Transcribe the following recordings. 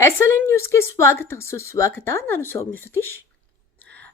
SLN ನ್ಯೂಸ್ಗೆ ಸ್ವಾಗತ ಸುಸ್ವಾಗತ. ನಾನು ಸೌಮ್ಯ ಸತೀಶ್.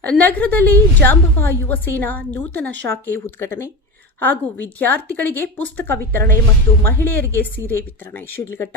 ನಗರದಲ್ಲಿ ಜಾಂಬವ ಯುವ ಸೇನಾ ನೂತನ ಶಾಖೆ ಉದ್ಘಾಟನೆ ಹಾಗೂ ವಿದ್ಯಾರ್ಥಿಗಳಿಗೆ ಪುಸ್ತಕ ವಿತರಣೆ ಮತ್ತು ಮಹಿಳೆಯರಿಗೆ ಸೀರೆ ವಿತರಣೆ. ಶಿಡ್ಲಘಟ್ಟ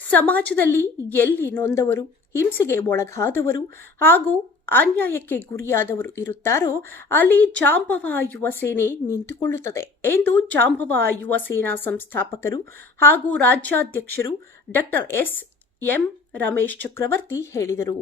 ಸಮಾಜದಲ್ಲಿ ಎಲ್ಲಿ ನೊಂದವರು, ಹಿಂಸೆಗೆ ಒಳಗಾದವರು ಹಾಗೂ ಅನ್ಯಾಯಕ್ಕೆ ಗುರಿಯಾದವರು ಇರುತ್ತಾರೋ ಅಲ್ಲಿ ಜಾಂಬವ ಯುವ ಸೇನೆ ನಿಂತುಕೊಳ್ಳುತ್ತದೆ ಎಂದು ಜಾಂಬವ ಯುವ ಸೇನಾ ಸಂಸ್ಥಾಪಕರು ಹಾಗೂ ರಾಜ್ಯಾಧ್ಯಕ್ಷರು ಡಾಕ್ಟರ್ ಎಂ ರಮೇಶ್ ಚಕ್ರವರ್ತಿ ಹೇಳಿದರು.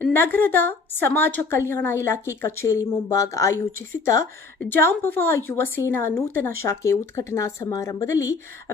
ನಗರದ ಸಮಾಜ ಕಲ್ಯಾಣ ಇಲಾಖೆ ಕಚೇರಿ ಮುಂಭಾಗ ಆಯೋಜಿಸಿದ್ದ ಜಾಂಬವ ಯುವ ಸೇನಾ ನೂತನ ಶಾಖೆ ಉದ್ಘಾಟನಾ ಸಮಾರಂಭದಲ್ಲಿ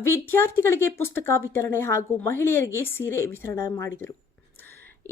ವಿದ್ಯಾರ್ಥಿಗಳಿಗೆ ಪುಸ್ತಕ ವಿತರಣೆ ಹಾಗೂ ಮಹಿಳೆಯರಿಗೆ ಸೀರೆ ವಿತರಣೆ ಮಾಡಿದರು.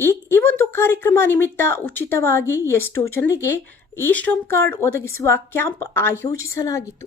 ಈ ಒಂದು ಕಾರ್ಯಕ್ರಮ ನಿಮಿತ್ತ ಉಚಿತವಾಗಿ ಎಷ್ಟೋ ಜನರಿಗೆ ಇ ಶ್ರಮ್ ಕಾರ್ಡ್ ಒದಗಿಸುವ ಕ್ಯಾಂಪ್ ಆಯೋಜಿಸಲಾಗಿತ್ತು.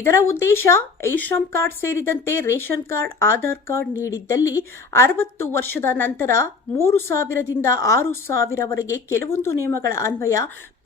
ಇದರ ಉದ್ದೇಶ ಇ ಶ್ರಮ್ ಕಾರ್ಡ್ ಸೇರಿದಂತೆ ರೇಷನ್ ಕಾರ್ಡ್, ಆಧಾರ್ ಕಾರ್ಡ್ ನೀಡಿದ್ದಲ್ಲಿ 60 ವರ್ಷದ ನಂತರ 3,000ದಿಂದ 6,000ವರೆಗೆ ಕೆಲವೊಂದು ನಿಯಮಗಳ ಅನ್ವಯ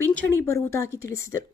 ಪಿಂಚಣಿ ಬರುವುದಾಗಿ ತಿಳಿಸಿದರು.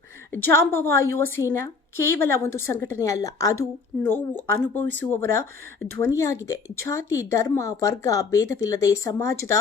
ಜಾಂಬವ ಯುವ ಸೇನಾ ಕೇವಲ ಒಂದು ಸಂಘಟನೆ ಅಲ್ಲ, ಅದು ನೋವು ಅನುಭವಿಸುವವರ ಧ್ವನಿಯಾಗಿದೆ. ಜಾತಿ, ಧರ್ಮ, ವರ್ಗ ಭೇದವಿಲ್ಲದೆ ಸಮಾಜದ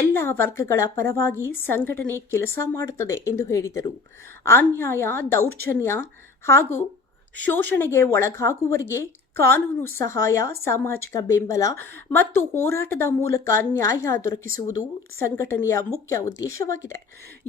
ಎಲ್ಲ ವರ್ಗಗಳ ಪರವಾಗಿ ಸಂಘಟನೆ ಕೆಲಸ ಮಾಡುತ್ತದೆ ಎಂದು ಹೇಳಿದರು. ಅನ್ಯಾಯ, ದೌರ್ಜನ್ಯ ಹಾಗೂ ಶೋಷಣೆಗೆ ಒಳಗಾಗುವವರಿಗೆ ಕಾನೂನು ಸಹಾಯ, ಸಾಮಾಜಿಕ ಬೆಂಬಲ ಮತ್ತು ಹೋರಾಟದ ಮೂಲಕ ನ್ಯಾಯ ದೊರಕಿಸುವುದು ಸಂಘಟನೆಯ ಮುಖ್ಯ ಉದ್ದೇಶವಾಗಿದೆ.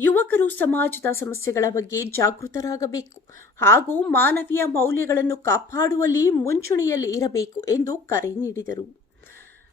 ಯುವಕರು ಸಮಾಜದ ಸಮಸ್ಯೆಗಳ ಬಗ್ಗೆ ಜಾಗೃತರಾಗಬೇಕು ಹಾಗೂ ಮಾನವೀಯ ಮೌಲ್ಯಗಳನ್ನು ಕಾಪಾಡುವಲ್ಲಿ ಮುಂಚೂಣಿಯಲ್ಲಿ ಇರಬೇಕು ಎಂದು ಕರೆ ನೀಡಿದರು.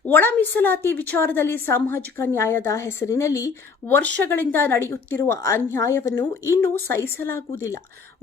ಒಳ ಮೀಸಲಾತಿ ವಿಚಾರದಲ್ಲಿ ಸಾಮಾಜಿಕ ನ್ಯಾಯದ ಹೆಸರಿನಲ್ಲಿ ವರ್ಷಗಳಿಂದ ನಡೆಯುತ್ತಿರುವ ಅನ್ಯಾಯವನ್ನು ಇನ್ನೂ ಸಹಿಸಲಾಗುವುದಿಲ್ಲ.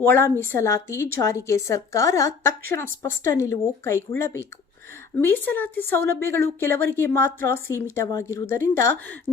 ಒಳ ಮೀಸಲಾತಿ ಜಾರಿಗೆ ಸರ್ಕಾರ ತಕ್ಷಣ ಸ್ಪಷ್ಟ ನಿಲುವು ಕೈಗೊಳ್ಳಬೇಕು. ಮೀಸಲಾತಿ ಸೌಲಭ್ಯಗಳು ಕೆಲವರಿಗೆ ಮಾತ್ರ ಸೀಮಿತವಾಗಿರುವುದರಿಂದ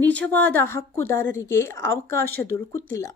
ನಿಜವಾದ ಹಕ್ಕುದಾರರಿಗೆ ಅವಕಾಶ ದೊರಕುತ್ತಿಲ್ಲ.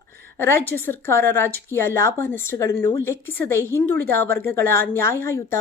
ರಾಜ್ಯ ಸರ್ಕಾರ ರಾಜಕೀಯ ಲಾಭ ನಷ್ಟಗಳನ್ನು ಲೆಕ್ಕಿಸದೆ ಹಿಂದುಳಿದ ವರ್ಗಗಳ ನ್ಯಾಯಯುತ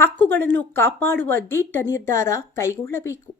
ಹಕ್ಕುಗಳನ್ನು ಕಾಪಾಡುವ ದಿಟ್ಟ ನಿರ್ಧಾರ ಕೈಗೊಳ್ಳಬೇಕು.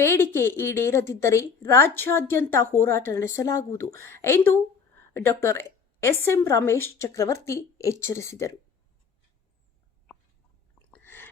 ಬೇಡಿಕೆ ಈಡೇರದಿದ್ದರೆ ರಾಜ್ಯಾದ್ಯಂತ ಹೋರಾಟ ನಡೆಸಲಾಗುವುದು ಎಂದು ಡಾಕ್ಟರ್ ಎಂ ರಮೇಶ್ ಚಕ್ರವರ್ತಿ ಎಚ್ಚರಿಸಿದರು.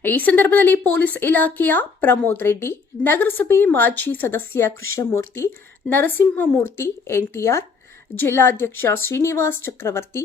ಈ ಸಂದರ್ಭದಲ್ಲಿ ಪೊಲೀಸ್ ಇಲಾಖೆಯ ಪ್ರಮೋದ್ ರೆಡ್ಡಿ, ನಗರಸಭೆ ಮಾಜಿ ಸದಸ್ಯ ಕೃಷ್ಣಮೂರ್ತಿ, ನರಸಿಂಹಮೂರ್ತಿ, ಎನ್ಟಿಆರ್, ಜಿಲ್ಲಾಧ್ಯಕ್ಷ ಶ್ರೀನಿವಾಸ್ ಚಕ್ರವರ್ತಿ,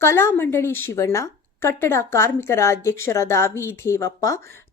ಕಲಾ ಮಂಡಳಿ ಶಿವಣ್ಣ, ಕಟ್ಟಡ ಕಾರ್ಮಿಕರ ಅಧ್ಯಕ್ಷರಾದ ವಿ ದೇವಪ್ಪ,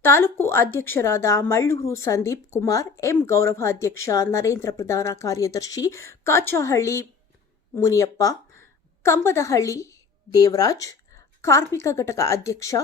ತಾಲೂಕು ಅಧ್ಯಕ್ಷರಾದ ಮಳ್ಳೂರು ಸಂದೀಪ್ ಕುಮಾರ್, ಎಂ ಗೌರವಾಧ್ಯಕ್ಷ ನರೇಂದ್ರ, ಪ್ರಧಾನ ಕಾರ್ಯದರ್ಶಿ ಕಾಚಹಳ್ಳಿ ಮುನಿಯಪ್ಪ, ಕಂಬದಹಳ್ಳಿ ದೇವರಾಜ್, ಕಾರ್ಮಿಕ ಘಟಕ ಅಧ್ಯಕ್ಷ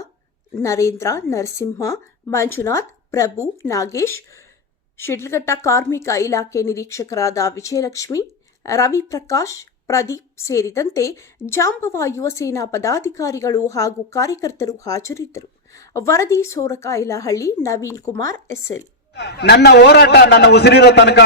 ನರೇಂದ್ರ, ನರಸಿಂಹ, ಮಂಜುನಾಥ್, ಪ್ರಭು, ನಾಗೇಶ್, ಶಿಡ್ಲಘಟ್ಟ ಕಾರ್ಮಿಕ ಇಲಾಖೆ ನಿರೀಕ್ಷಕರಾದ ವಿಜಯಲಕ್ಷ್ಮಿ, ರವಿಪ್ರಕಾಶ್, ಪ್ರದೀಪ್ ಸೇರಿದಂತೆ ಜಾಂಬವ ಯುವ ಸೇನಾ ಪದಾಧಿಕಾರಿಗಳು ಹಾಗೂ ಕಾರ್ಯಕರ್ತರು ಹಾಜರಿದ್ದರು. ವರದಿ ಸೋರಕಾಯಲಹಳ್ಳಿ, ನವೀನ್ ಕುಮಾರ್, ಎಸ್ಎಲ್. ನನ್ನ ಹೋರಾಟ ನನ್ನ ಉಸಿರಿರೋ ತನಕ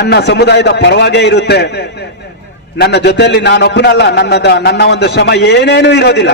ನನ್ನ ಸಮುದಾಯದ ಪರವಾಗೇ ಇರುತ್ತೆ. ನನ್ನ ಜೊತೆಯಲ್ಲಿ ನಾನೊಬ್ಬನಲ್ಲ, ನನ್ನ ಒಂದು ಶ್ರಮ ಏನೇನೂ ಇರೋದಿಲ್ಲ.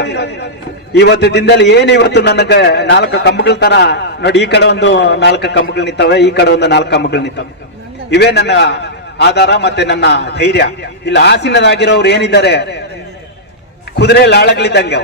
ಇವತ್ತು ದಿನದಲ್ಲಿ ಏನು ಇವತ್ತು ನನಗೆ 4 ಕಂಬಗಳ ತರ ನೋಡಿ, ಈ ಕಡೆ ಒಂದು 4 ಕಂಬಗಳು ನಿಂತವೆ, ಈ ಕಡೆ ಒಂದು 4 ಕಂಬಗಳು ನಿಂತವೆ. ಇವೇ ನನ್ನ ಆಧಾರ ಮತ್ತೆ ನನ್ನ ಧೈರ್ಯ. ಇಲ್ಲಿ ಆಸೀನರಾಗಿರೋರು ಏನಿದ್ದಾರೆ, ಕುದುರೆ ಲಾಳಗಳಿದ್ದಂಗೆ.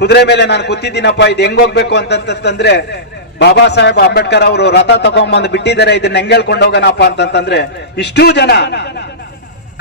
ಕುದುರೆ ಮೇಲೆ ನಾನು ಕೂತಿದ್ದೀನಪ್ಪ, ಇದು ಹೆಂಗ್ ಹೋಗ್ಬೇಕು ಅಂತಂದ್ರೆ ಬಾಬಾ ಸಾಹೇಬ್ ಅಂಬೇಡ್ಕರ್ ಅವರು ರಥ ತಗೊಂಡ್ಬಂದು ಬಿಟ್ಟಿದ್ದಾರೆ, ಇದನ್ನ ಹೆಂಗ್ ಹೇಳ್ಕೊಂಡು ಹೋಗೋಣಪ್ಪ ಅಂತಂದ್ರೆ ಇಷ್ಟೂ ಜನ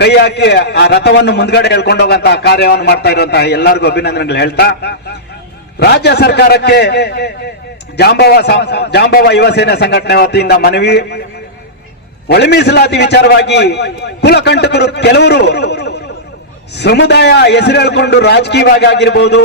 ಕೈ ಹಾಕಿ ಆ ರಥವನ್ನು ಮುಂದ್ಗಡೆ ಹೇಳ್ಕೊಂಡು ಹೋಗಂತ ಕಾರ್ಯವನ್ನು ಮಾಡ್ತಾ ಇರುವಂತಹ ಎಲ್ಲರಿಗೂ ಅಭಿನಂದನೆಗಳು ಹೇಳ್ತಾ, ರಾಜ್ಯ ಸರ್ಕಾರಕ್ಕೆ ಜಾಂಬವ ಯುವ ಸೇನೆ ಸಂಘಟನೆ ವತಿಯಿಂದ ಮನವಿ. ಒಳ ಮೀಸಲಾತಿ ವಿಚಾರವಾಗಿ ಕುಲಕಂಟಕರು ಕೆಲವರು ಸಮುದಾಯ ಹೆಸರು ಹೇಳ್ಕೊಂಡು ರಾಜಕೀಯವಾಗಿ ಆಗಿರ್ಬೋದು,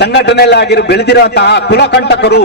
ಸಂಘಟನೆಯಲ್ಲಿ ಬೆಳೆದಿರುವಂತಹ ಕುಲಕಂಟಕರು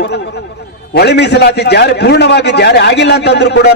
ಒಳ ಮೀಸಲಾತಿ ಪೂರ್ಣವಾಗಿ ಜಾರಿ ಆಗಿಲ್ಲ ಅಂತಂದ್ರೂ ಕೂಡ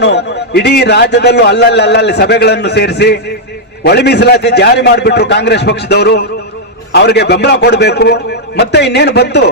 ಇಡೀ ರಾಜ್ಯದಲ್ಲೂ ಅಲ್ಲಲ್ಲಿ ಸಭೆಗಳನ್ನು ಸೇರಿಸಿ ಒಳ ಮೀಸಲಾತಿ ಜಾರಿ ಮಾಡಿಬಿಟ್ರು ಕಾಂಗ್ರೆಸ್ ಪಕ್ಷದವರು. ಅವರಿಗೆ ಬೆಂಬಲ ಕೊಡಬೇಕು. ಮತ್ತೆ ಇನ್ನೇನು ಬಂತು,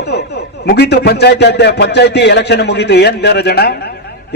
ಮುಗೀತು ಪಂಚಾಯತಿ ಎಲೆಕ್ಷನ್ ಮುಗೀತು. ಏನ್ ಜನ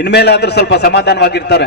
ಇನ್ಮೇಲಾದ್ರೂ ಸ್ವಲ್ಪ ಸಮಾಧಾನವಾಗಿರ್ತಾರೆ.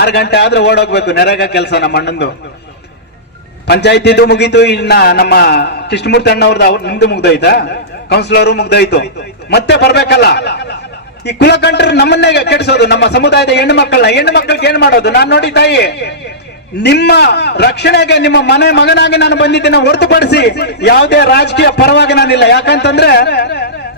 6 ಗಂಟೆ ಆದ್ರೂ ಓಡೋಗ್ಬೇಕು ನೆರೆಗ ಕೆಲಸ. ನಮ್ಮ ಅಣ್ಣಂದು ಪಂಚಾಯತಿದು ಮುಗೀತು. ಇನ್ನ ನಮ್ಮ ಕೃಷ್ಣಮೂರ್ತಿ ಅಣ್ಣವ್ರದ್ದು ನಿಮ್ದು ಮುಗ್ದೋಯ್ತಾ, ಕೌನ್ಸಿಲರು ಮುಗ್ದೋಯ್ತು. ಮತ್ತೆ ಬರ್ಬೇಕಲ್ಲ. ಈ ಕುಲಕಂಠರು ನಮ್ಮನ್ನೇ ಕೆಡಿಸೋದು, ನಮ್ಮ ಸಮುದಾಯದ ಹೆಣ್ಣು ಮಕ್ಕಳಿಗೆ ಏನ್ ಮಾಡೋದು? ನಾನ್ ನೋಡಿ ತಾಯಿ, ನಿಮ್ಮ ರಕ್ಷಣೆಗೆ ನಿಮ್ಮ ಮನೆ ಮಗನಾಗಿ ನಾನು ಬಂದಿದ್ದೇನೆ ಹೊರತುಪಡಿಸಿ ಯಾವುದೇ ರಾಜಕೀಯ ಪರವಾಗಿ ನಾನಿಲ್ಲ. ಯಾಕಂತಂದ್ರೆ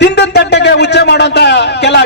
ತಿಂದ ತಟ್ಟೆಗೆ ಉಚ್ಚ ಮಾಡುವಂತ ಕೆಲ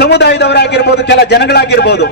ಸಮುದಾಯದವರಾಗಿರ್ಬೋದು, ಕೆಲ ಜನಗಳಾಗಿರ್ಬೋದು,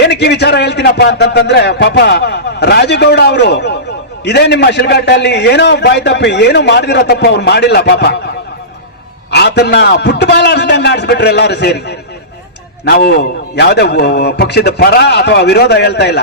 ಏನಕ್ಕೆ ಈ ವಿಚಾರ ಹೇಳ್ತೀನಪ್ಪ ಅಂತಂದ್ರೆ, ಪಾಪ ರಾಜಗೌಡ ಅವರು ಇದೇ ನಿಮ್ಮ ಶಿಲ್ಘಟ್ಟಲ್ಲಿ ಏನೋ ಬಾಯ್ ತಪ್ಪಿ ಏನೋ ಮಾಡಿದಿರೋ ತಪ್ಪು ಅವ್ರು ಮಾಡಿಲ್ಲ. ಪಾಪ ಆತನ್ನ ಫುಟ್ಬಾಲ್ ಆಡಿಸ್ದಂಗೆ ಆಡಿಸ್ಬಿಟ್ರೆ ಎಲ್ಲರೂ ಸೇರಿ. ನಾವು ಯಾವುದೇ ಪಕ್ಷದ ಪರ ಅಥವಾ ವಿರೋಧ ಹೇಳ್ತಾ ಇಲ್ಲ.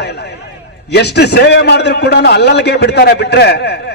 ಎಷ್ಟು ಸೇವೆ ಮಾಡಿದ್ರು ಕೂಡ ಅಲ್ಲಲ್ಲಿಗೆ ಬಿಡ್ತಾರೆ, ಬಿಟ್ರೆ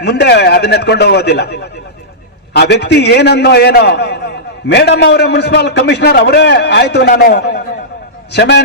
ಮುಂದೆ ಅದನ್ನ ಎತ್ಕೊಂಡು ಹೋಗೋದಿಲ್ಲ. ಆ ವ್ಯಕ್ತಿ ಏನೋ ಮೇಡಮ್ ಅವರೇ, ಮುನ್ಸಿಪಲ್ ಕಮಿಷನರ್ ಅವರೇ ಆಯ್ತು, ನಾನು ಕ್ಷಮೆ,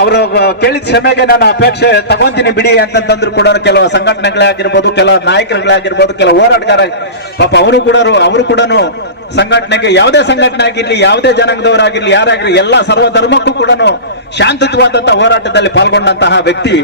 ಅವರು ಕೇಳಿದ ಕ್ಷಮೆಗೆ ನಾನು ಅಪೇಕ್ಷೆ ತಗೊಂತೀನಿ ಬಿಡಿ ಅಂತಂದ್ರು ಕೂಡ ಕೆಲವು ಸಂಘಟನೆಗಳೇ ಆಗಿರ್ಬೋದು, ಕೆಲವು ನಾಯಕರುಗಳೇ ಆಗಿರ್ಬೋದು, ಕೆಲವು ಹೋರಾಟಗಾರ ಪಾಪ ಅವರು ಕೂಡ ಸಂಘಟನೆಗೆ, ಯಾವುದೇ ಸಂಘಟನೆ ಆಗಿರ್ಲಿ, ಯಾವುದೇ ಜನಾಂಗದವರಾಗಿರ್ಲಿ, ಯಾರಾಗಿರ್ಲಿ, ಎಲ್ಲ ಸರ್ವ ಧರ್ಮಕ್ಕೂ ಕೂಡ ಶಾಂತಿಯುತವಾದಂತಹ ಹೋರಾಟದಲ್ಲಿ ಪಾಲ್ಗೊಂಡಂತಹ ವ್ಯಕ್ತಿ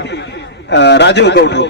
ರಾಜೀವ್ ಗೌಡ್ರು.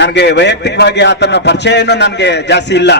ನನಗೆ ವೈಯಕ್ತಿಕವಾಗಿ ಆತನ ಪರಿಚಯನೂ ನನಗೆ ಜಾಸ್ತಿ ಇಲ್ಲ.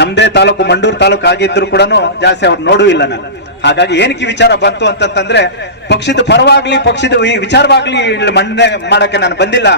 ನಮ್ದೇ ತಾಲೂಕು, ಮಂಡೂರು ತಾಲೂಕು ಆಗಿದ್ರು ಕೂಡ ಜಾಸ್ತಿ ಅವ್ರು ನೋಡೂ ಇಲ್ಲ ನಾನು. ಹಾಗಾಗಿ ಏನಕ್ಕೆ ವಿಚಾರ ಬಂತು ಅಂತಂದ್ರೆ, ಪಕ್ಷದ ಪರವಾಗ್ಲಿ ಪಕ್ಷದ ಈ ವಿಚಾರವಾಗ್ಲಿ ಇಲ್ಲಿ ಮಂಡನೆ ಮಾಡಕ್ಕೆ ನಾನು ಬಂದಿಲ್ಲ.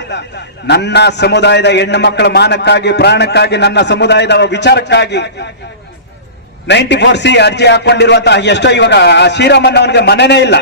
ನನ್ನ ಸಮುದಾಯದ ಹೆಣ್ಣು ಮಕ್ಕಳ ಮಾನಕ್ಕಾಗಿ, ಪ್ರಾಣಕ್ಕಾಗಿ, ನನ್ನ ಸಮುದಾಯದ ವಿಚಾರಕ್ಕಾಗಿ 94C ಅರ್ಜಿ ಹಾಕೊಂಡಿರುವಂತಹ ಎಷ್ಟೋ, ಇವಾಗ ಶ್ರೀರಾಮನ್ ಅವನಿಗೆ ಮನೆನೇ ಇಲ್ಲ,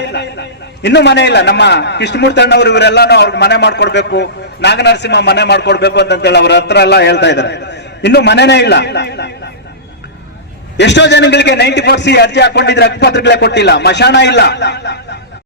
ಇನ್ನೂ ಮನೆ ಇಲ್ಲ. ನಮ್ಮ ಕೃಷ್ಣಮೂರ್ತಿ ಅಣ್ಣವರು ಇವರೆಲ್ಲಾನು ಅವ್ರಿಗೆ ಮನೆ ಮಾಡ್ಕೊಡ್ಬೇಕು, ನಾಗನರಸಿಂಹ ಮನೆ ಮಾಡ್ಕೊಡ್ಬೇಕು ಅಂತೇಳಿ ಅವ್ರ ಹತ್ರ ಎಲ್ಲ ಹೇಳ್ತಾ ಇದ್ದಾರೆ. ಇನ್ನೂ ಮನೆನೇ ಇಲ್ಲ. ಎಷ್ಟೋ ಜನಗಳಿಗೆ 94C ಅರ್ಜಿ ಹಾಕೊಂಡಿದ್ರೆ ಹಕ್ಕುಪತ್ರಗಳೇ ಕೊಟ್ಟಿಲ್ಲ, ಮಶಾನ ಇಲ್ಲ.